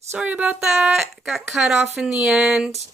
Sorry about that. Got cut off in the end.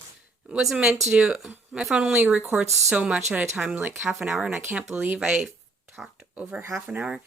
It wasn't meant to do. My phone only records so much at a time, like half an hour, and I can't believe I talked over half an hour.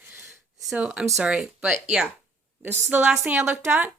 So I'm sorry. But yeah, this is the last thing I looked at.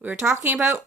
We were talking about.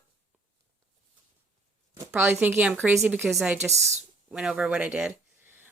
Probably thinking I'm crazy because I just went over what I did.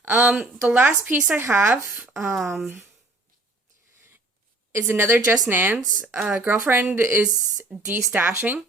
The last piece I have, is another Just Nan's. Girlfriend is de-stashing,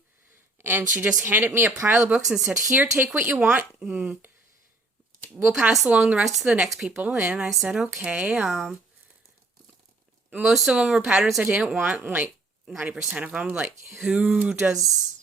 and she just handed me a pile of books and said, "Here, take what you want, and we'll pass along the rest to the next people." And I said, okay. Most of them were patterns I didn't want, like 90% of them. Like, who does...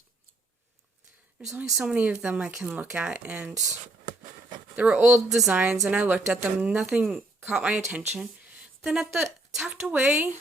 There's only so many of them I can look at, and there were old designs, and I looked at them. Nothing caught my attention. Then tucked away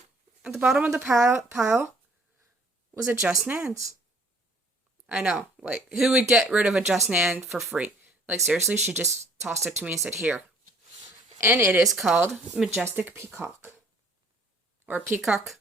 at the bottom of the pile was a Just Nan's. I know, like, who would get rid of a Just Nan for free? Like, seriously, she just tossed it to me and said, "Here." And it is called Majestic Peacock. Or Peacock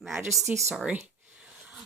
Majesty, sorry.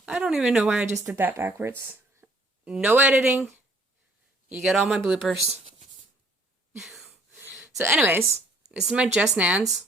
I don't even know why I just did that backwards. No editing. You get all my bloopers. So anyways, this is my Just Nan's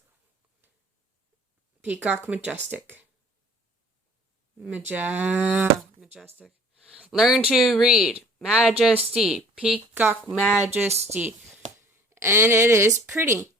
Peacock Majestic. Majestic. Learn to read. Majesty. Peacock Majesty. And it is pretty.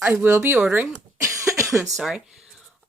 I will be ordering, sorry,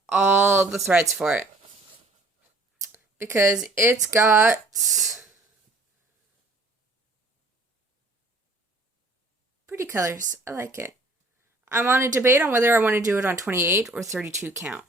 all the threads for it. Because it's got pretty colors. I like it. I'm on a debate on whether I want to do it on 28 or 32 count.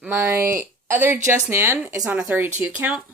My other Just Nan is on a 32 count.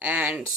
And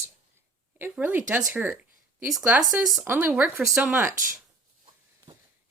it really does hurt. These glasses only work for so much.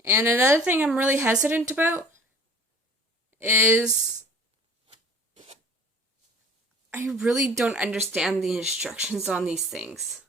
And another thing I'm really hesitant about is I really don't understand the instructions on these things.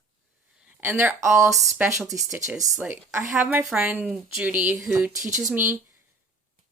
And they're all specialty stitches. Like, I have my friend Judy who teaches me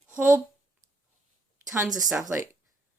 whole tons of stuff. Like,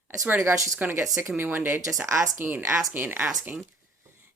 I swear to God, she's going to get sick of me one day just asking and asking and asking.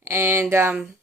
And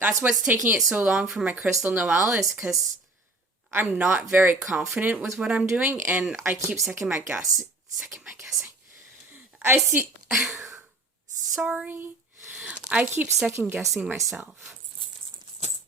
that's what's taking it so long for my Crystal Noel, is because I'm not very confident with what I'm doing, and I keep second guessing. I see... Sorry. I keep second guessing myself.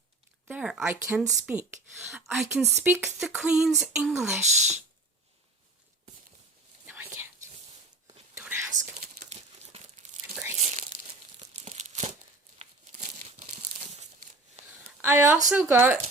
There, I can speak. I can speak the Queen's English. No, I can't. Don't ask. I'm crazy. I also got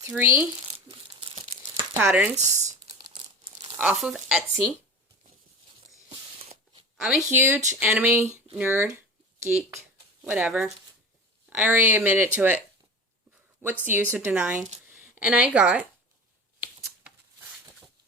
3 patterns off of Etsy. I'm a huge anime nerd, geek, whatever. I already admitted to it. What's the use of denying? And I got,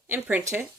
and printed,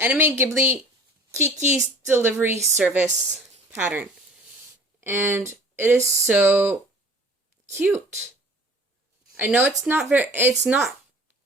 Anime Ghibli Kiki's Delivery Service pattern. And it is so cute. I know it's not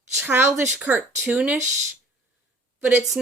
childish cartoonish, but it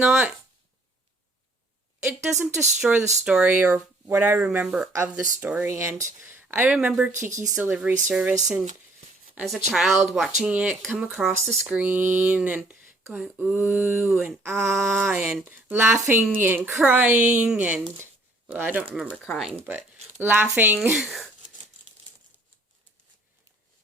doesn't destroy the story or what I remember of the story. And I remember Kiki's Delivery Service, and as a child watching it come across the screen and going ooh and ah and laughing and crying and, well, I don't remember crying, but laughing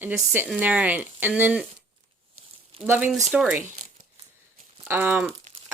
and just sitting there and then loving the story.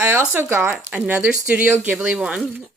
I also got another Studio Ghibli one.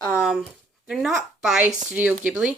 They're not by Studio Ghibli.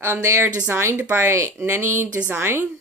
They are designed by Neni Design.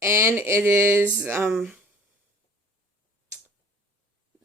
And it is, the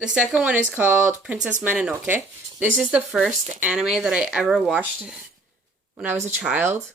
second one is called Princess Mononoke. This is the first anime that I ever watched when I was a child.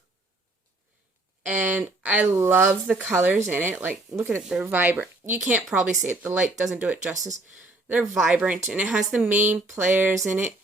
And I love the colors in it. Like, look at it, they're vibrant. You can't probably see it. The light doesn't do it justice. They're vibrant, and it has the main players in it.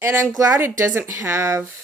And I'm glad it doesn't have...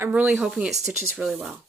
I'm really hoping it stitches really well.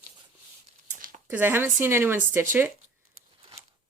Because I haven't seen anyone stitch it.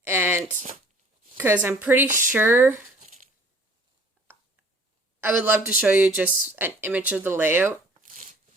And because I'm pretty sure I would love to show you just an image of the layout,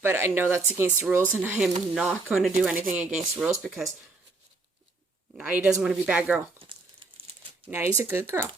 but I know that's against the rules, and I am not going to do anything against the rules because Natty doesn't want to be a bad girl. Natty's a good girl.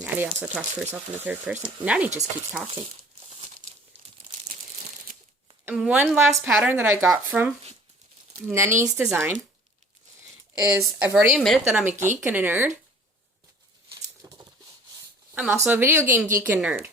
Natty also talks to herself in the third person. Natty just keeps talking. And one last pattern that I got from Nenny's design is, I've already admitted that I'm a geek and a nerd. I'm also a video game geek and nerd.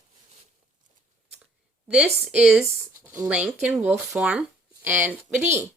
This is Link in wolf form and Medivh.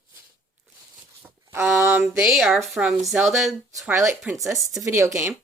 They are from Zelda Twilight Princess. It's a video game.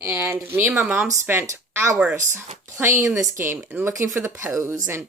And me and my mom spent hours playing this game and looking for the pose and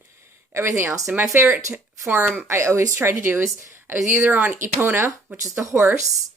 everything else. And my favorite form I always tried to do is, I was either on Epona, which is the horse.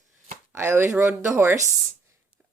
I always rode the horse.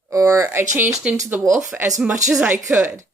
Or I changed into the wolf as much as I could.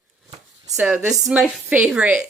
So this is my favorite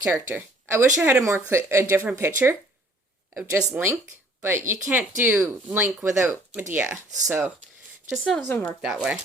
character. I wish I had a different picture of just Link. But you can't do Link without Medivh, so it just doesn't work that way.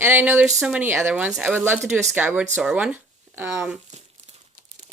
And I know there's so many other ones. I would love to do a Skyward Sword one.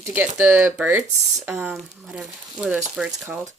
To get the birds. What are those birds called?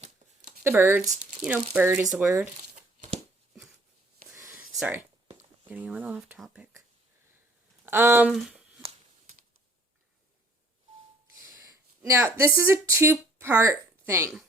The birds. You know, bird is the word. Sorry. Getting a little off topic. Now, this is a two-part thing.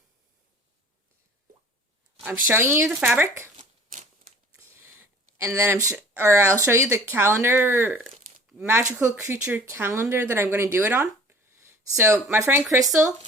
I'm showing you the fabric, and then I'll show you the calendar, magical creature calendar that I'm going to do it on. So my friend Crystal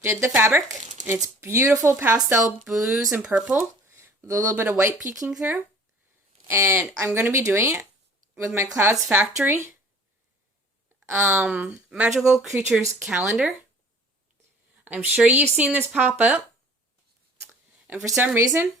did the fabric, and it's beautiful pastel blues and purple with a little bit of white peeking through. And I'm going to be doing it with my Clouds Factory magical creatures calendar. I'm sure you've seen this pop up. And for some reason,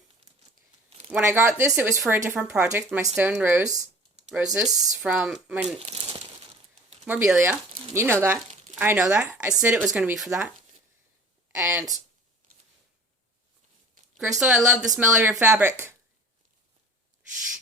when I got this, it was for a different project. My stone roses from my Morbilia. You know that. I know that. I said it was going to be for that. And Crystal, I love the smell of your fabric. Shh.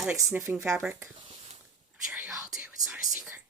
I like sniffing fabric. I'm sure you all do. It's not a secret.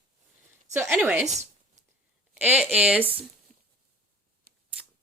So anyways, it is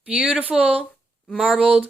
beautiful, marbled,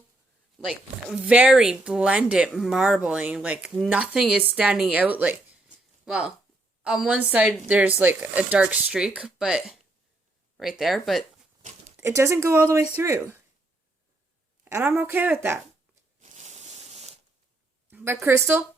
like very blended marbling. Like nothing is standing out. Like, well, on one side there's like a dark streak, but right there, but it doesn't go all the way through. And I'm okay with that. But Crystal,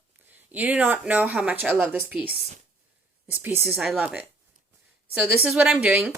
you do not know how much I love this piece. This piece is, I love it. So this is what I'm doing.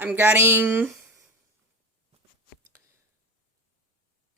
I'm getting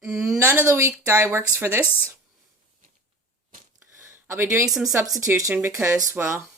none of the weak dye works for this. I'll be doing some substitution because, well,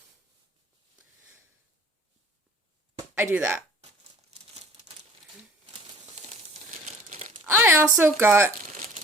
I do that. I also got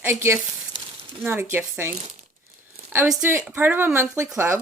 a gift, not a gift thing. I was doing part of a monthly club,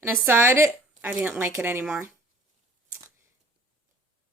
and I decided I didn't like it anymore.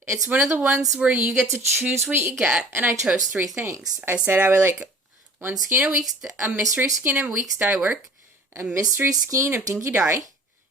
It's one of the ones where you get to choose what you get, and I chose 3 things. I said I would like one skein of weeks, a mystery skein of weeks dye work, a mystery skein of dinky dye,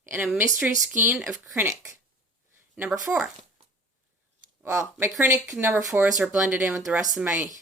and a mystery skein of Krennic. Number 4. Well, my Krennic number 4s are blended in with the rest of my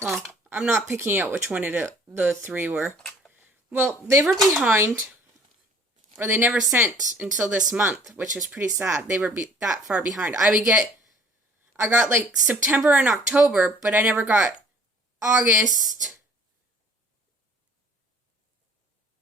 well, I'm not picking out which one the 3 were. Well, they were behind, or they never sent until this month, which is pretty sad. They were that far behind. I got like September and October, but I never got August.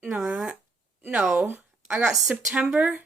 No, I got September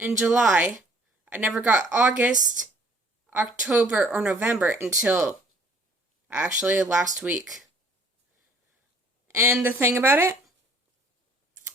and July. I never got August, October, or November until actually last week. And the thing about it,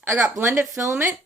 I got blended filament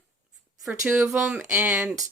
for 2 of them and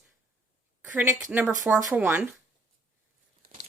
Krennic number 4 for 1.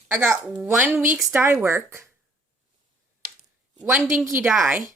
I got 1 week's dye work, 1 dinky dye,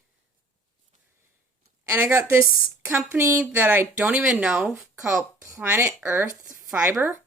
and I got this company that I don't even know called Planet Earth Fiber,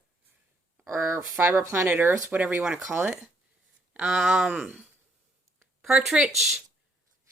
or Fiber Planet Earth, whatever you want to call it. Partridge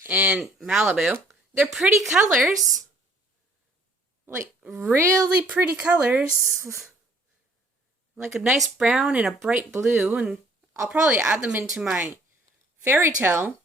and Malibu. They're pretty colors. Like, really pretty colors. Like a nice brown and a bright blue, and I'll probably add them into my fairy tale.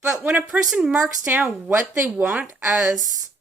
But when a person marks down what they want as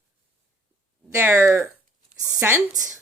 their scent,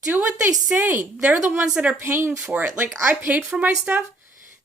do what they say. They're the ones that are paying for it. Like, I paid for my stuff.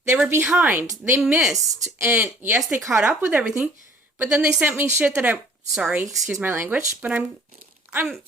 They were behind. They missed. And yes, they caught up with everything. But then they sent me shit that sorry, excuse my language, but I'm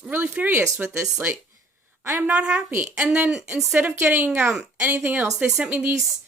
really furious with this. Like, I am not happy. And then instead of getting anything else, they sent me these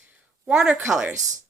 watercolors.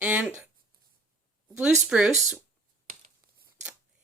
And Blue Spruce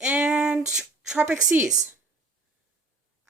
and Tropic Seas.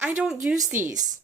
I don't use these.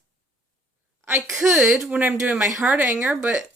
I could when I'm doing my heart hanger, but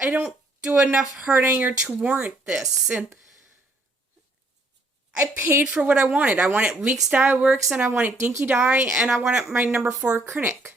I don't do enough heart hanger to warrant this. And I paid for what I wanted. I wanted Weeks Dye Works, and I wanted Dinky Dye, and I wanted my number 4 acrylic.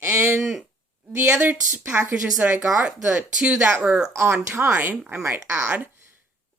And the other packages that I got, the 2 that were on time, I might add,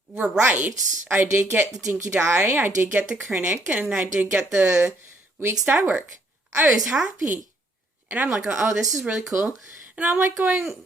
were right. I did get the Dinky Dye, I did get the acrylic, and I did get the Weeks Dye Work. I was happy. And I'm like, oh, this is really cool. And I'm like going,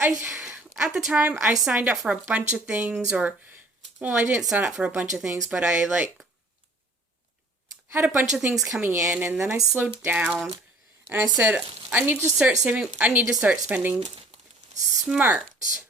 at the time, I signed up for a bunch of things, well, I didn't sign up for a bunch of things, but I, had a bunch of things coming in, and then I slowed down, and I said, I need to start saving, I need to start spending smart.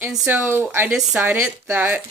And so I decided that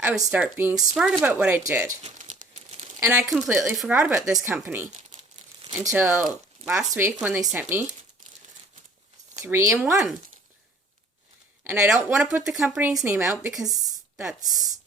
I would start being smart about what I did. And I completely forgot about this company until last week when they sent me 3-in-1. And I don't want to put the company's name out because that's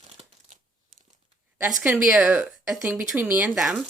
going to be a thing between me and them.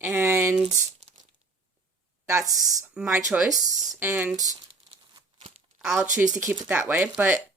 And that's my choice. And I'll choose to keep it that way. But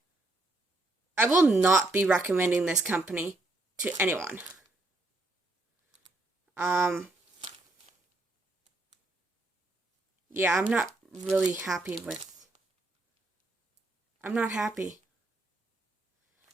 I will not be recommending this company to anyone. Yeah, I'm not really happy with... I'm not happy.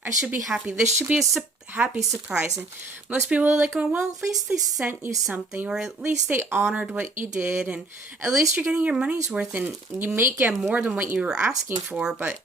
I should be happy. This should be a happy surprise. And most people are like, well, at least they sent you something, or at least they honored what you did, and at least you're getting your money's worth, and you may get more than what you were asking for, but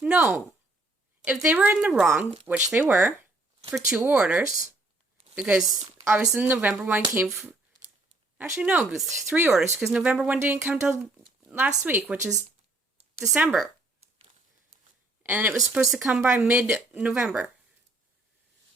no. If they were in the wrong, which they were, for 2 orders, because obviously the November one came from... Actually, no, it was 3 orders, because November one didn't come till last week, which is December. And it was supposed to come by mid-November.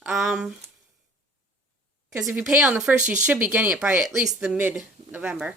Because if you pay on the 1st, you should be getting it by at least the mid-November.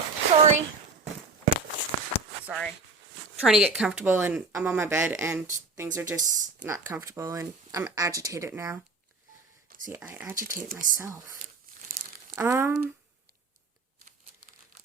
Sorry. Trying to get comfortable, and I'm on my bed, and things are just not comfortable, and I'm agitated now. See, I agitate myself.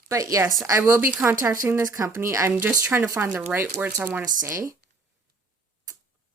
But yes, I will be contacting this company. I'm just trying to find the right words I want to say.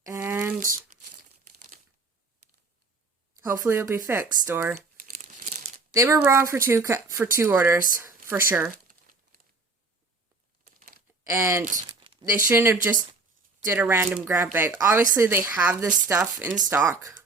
And hopefully it'll be fixed, or they were wrong for two orders, for sure. And they shouldn't have just did a random grab bag. Obviously, they have this stuff in stock.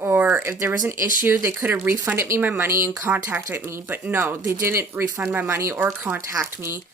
Or if there was an issue, they could have refunded me my money and contacted me. But no, they didn't refund my money or contact me.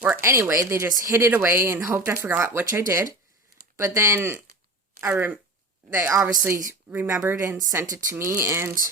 Or anyway, they just hid it away and hoped I forgot, which I did. But then they obviously remembered and sent it to me, and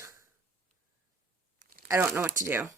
I don't know what to do.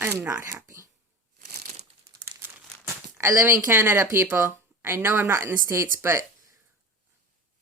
I am not happy. I live in Canada, people. I know I'm not in the States, but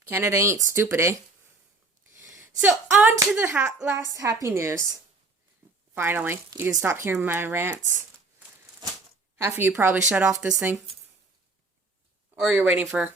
Canada ain't stupid, eh? So, on to the last happy news. Finally, you can stop hearing my rants. Half of you probably shut off this thing. Or you're waiting for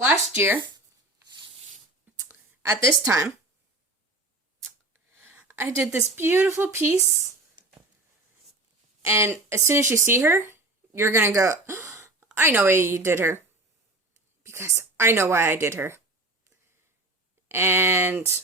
last year, at this time, I did this beautiful piece, and as soon as you see her, you're gonna go, I know why you did her. Because I know why I did her. And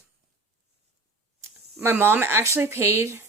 my mom actually paid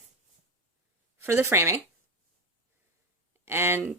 for the framing. And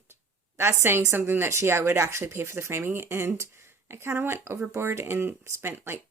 that's saying something that I would actually pay for the framing. And I kind of went overboard and spent like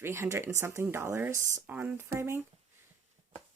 $300 and something on framing.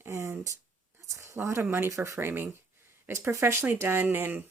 And that's a lot of money for framing. It's professionally done, and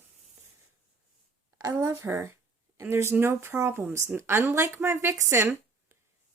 I love her. And there's no problems. And unlike my Vixen,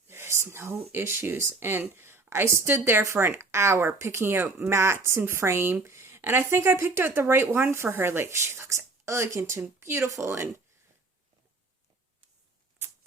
there's no issues. And I stood there for an hour picking out mats and frame. And I think I picked out the right one for her. Like, she looks elegant and beautiful. And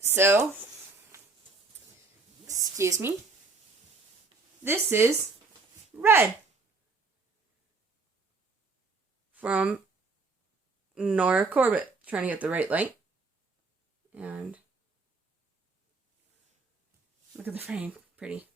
so, excuse me. This is Red from Nora Corbett. Trying to get the right light. And look at the frame. Pretty.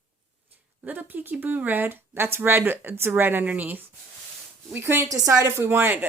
Little peekaboo red. That's red. It's a red underneath. We couldn't decide if we wanted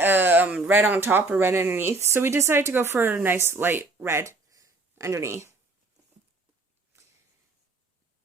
red on top or red underneath. So we decided to go for a nice light red underneath.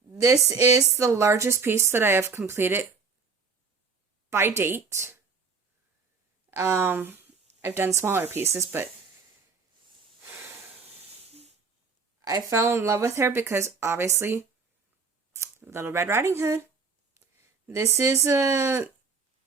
This is the largest piece that I have completed by date. I've done smaller pieces, but I fell in love with her because, obviously, Little Red Riding Hood. This is a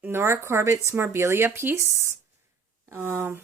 Nora Corbett's Morbilia piece. I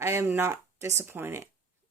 am not disappointed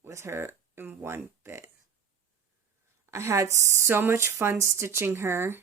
with her in one bit. I had so much fun stitching her,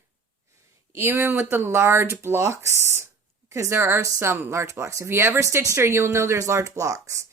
even with the large blocks. Because there are some large blocks. If you ever stitched her, you'll know there's large blocks.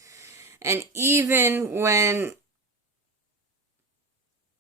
And even when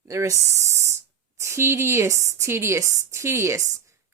there was tedious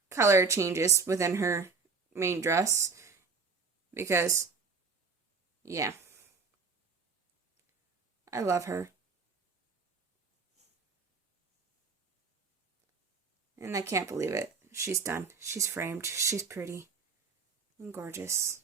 color changes within her main dress. Because, yeah. I love her. And I can't believe it. She's done. She's framed. She's pretty. And gorgeous.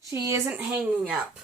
She isn't hanging up.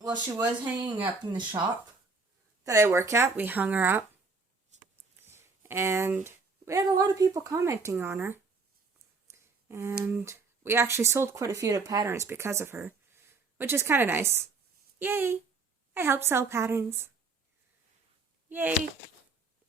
Well, she was hanging up in the shop that I work at. We hung her up. And we had a lot of people commenting on her. And we actually sold quite a few of the patterns because of her. Which is kind of nice. Yay! I help sell patterns. Yay.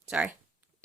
Sorry.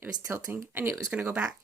It was tilting. I knew it was going to go back.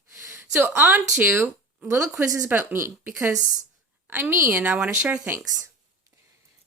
So on to little quizzes about me. Because I'm me and I want to share things.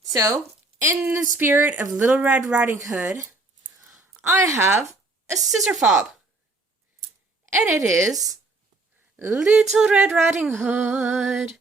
So, in the spirit of Little Red Riding Hood, I have a scissor fob. And it is Little Red Riding Hood.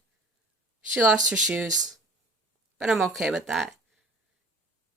She lost her shoes. But I'm okay with that.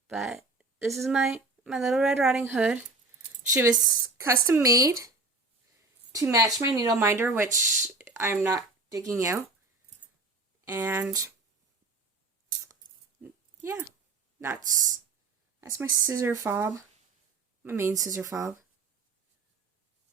But this is my Little Red Riding Hood. She was custom made to match my needle minder, which I'm not digging out. And yeah, that's my scissor fob. My main scissor fob.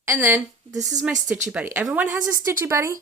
And then this is my Stitchy Buddy. Everyone has a Stitchy Buddy.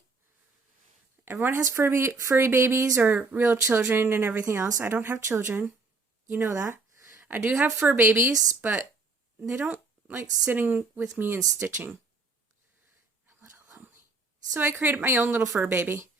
Everyone has furry babies or real children and everything else. I don't have children. You know that. I do have fur babies, but they don't like sitting with me and stitching. I'm a little lonely. So I created my own little fur baby.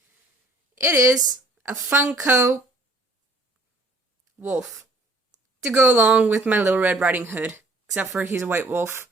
It is a Funko wolf to go along with my Little Red Riding Hood, except for he's a white wolf.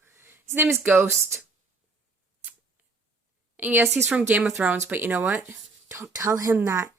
His name is Ghost. And yes, he's from Game of Thrones, but you know what? Don't tell him that.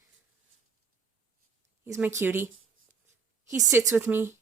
He's my cutie. He sits with me.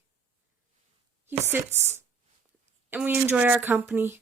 He sits, and we enjoy our company.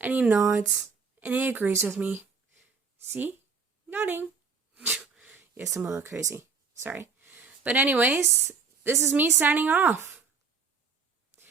And he nods, and he agrees with me. See? Nodding. Yes, I'm a little crazy. Sorry. But anyways, this is me signing off.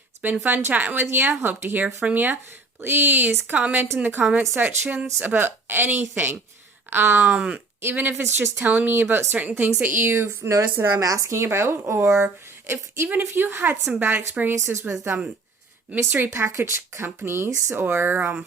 It's been fun chatting with you. Hope to hear from you. Please comment in the comment sections about anything. Even if it's just telling me about certain things that you've noticed that I'm asking about, or even if you had some bad experiences with mystery package companies or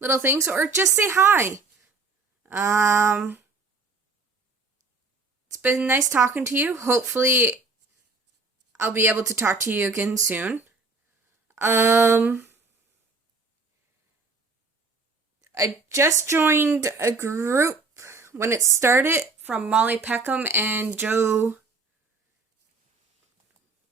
little things, or just say hi. It's been nice talking to you. Hopefully I'll be able to talk to you again soon. I just joined a group when it started from Molly Peckham and Joe.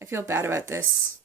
I feel bad about this.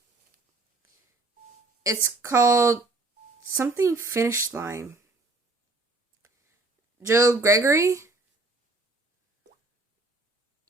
It's called something Finish Line. Joe Gregory?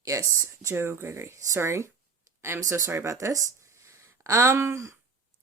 Yes, Joe Gregory. Sorry. I am so sorry about this.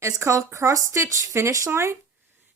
It's called Cross Stitch Finish Line.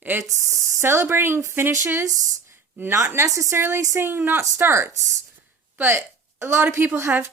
It's celebrating finishes, not necessarily saying not starts. But a lot of people have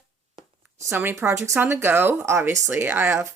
so many projects on the go, obviously. I have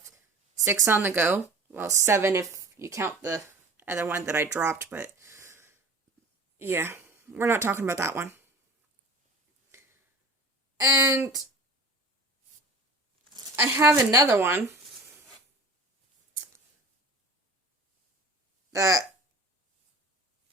6 on the go. Well, 7 if you count the other one that I dropped, but yeah, we're not talking about that one. And I have another one that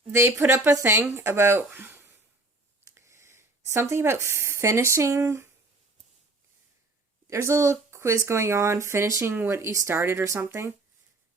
they put up a thing about something about finishing. There's a little quiz going on, finishing what you started or something.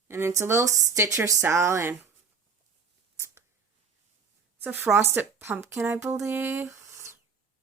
And it's a little Stitch or Sal, and it's a frosted pumpkin, I believe.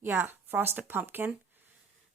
Yeah, frosted pumpkin.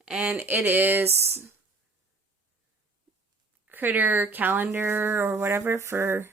And it is critter calendar or whatever for...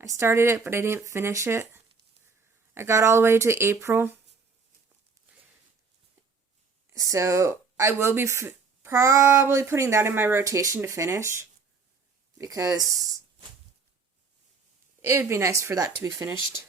I started it, but I didn't finish it. I got all the way to April. So I will be probably putting that in my rotation to finish, because it would be nice for that to be finished.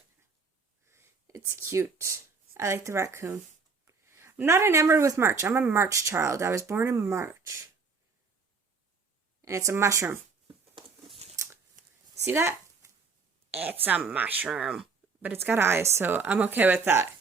It's cute. I like the raccoon. I'm not enamored with March. I'm a March child. I was born in March. And it's a mushroom. See that? It's a mushroom. But it's got eyes, so I'm okay with that.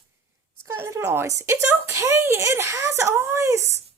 It's got little eyes. It's okay! It has eyes!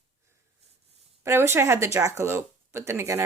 But I wish I had the jackalope. But then again,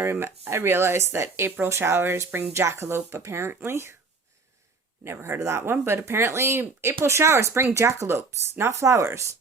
I realized that April showers bring jackalope, apparently. Never heard of that one, but apparently April showers bring jackalopes, not flowers.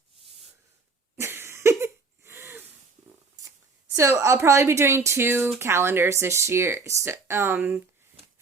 So I'll probably be doing 2 calendars this year. So,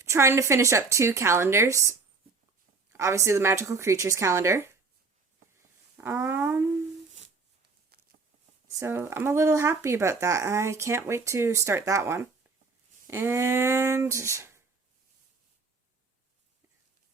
trying to finish up 2 calendars. Obviously the Magical Creatures calendar. So I'm a little happy about that. I can't wait to start that one. And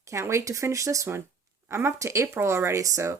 can't wait to finish this one. I'm up to April already, so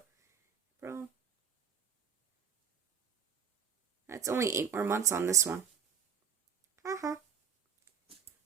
April. That's only 8 more months on this one. Haha.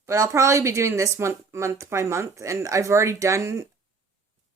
But I'll probably be doing this month by month, and I've already done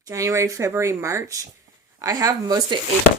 January, February, March. I have most of April.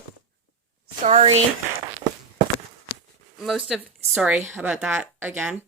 Sorry about that again.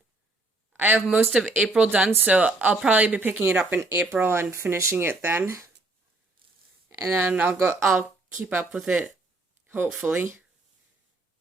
I have most of April done, so I'll probably be picking it up in April and finishing it then. And then I'll keep up with it, hopefully,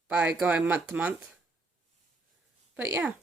by going month to month. But yeah.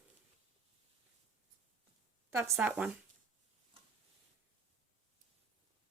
That's that one.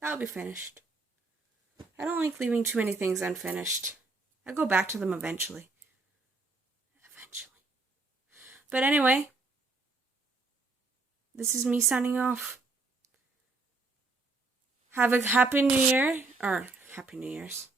That'll be finished. I don't like leaving too many things unfinished. I'll go back to them eventually. But anyway, this is me signing off. Have a Happy New Year, or Happy New Year's.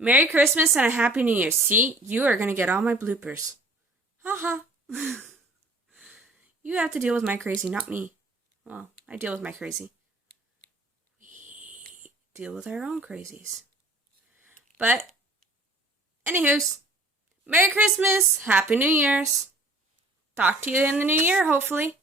Merry Christmas and a Happy New Year. See, you are going to get all my bloopers. Haha. You have to deal with my crazy, not me. Well, I deal with my crazy. We deal with our own crazies. But, anywho's, Merry Christmas, Happy New Year's. Talk to you in the new year, hopefully.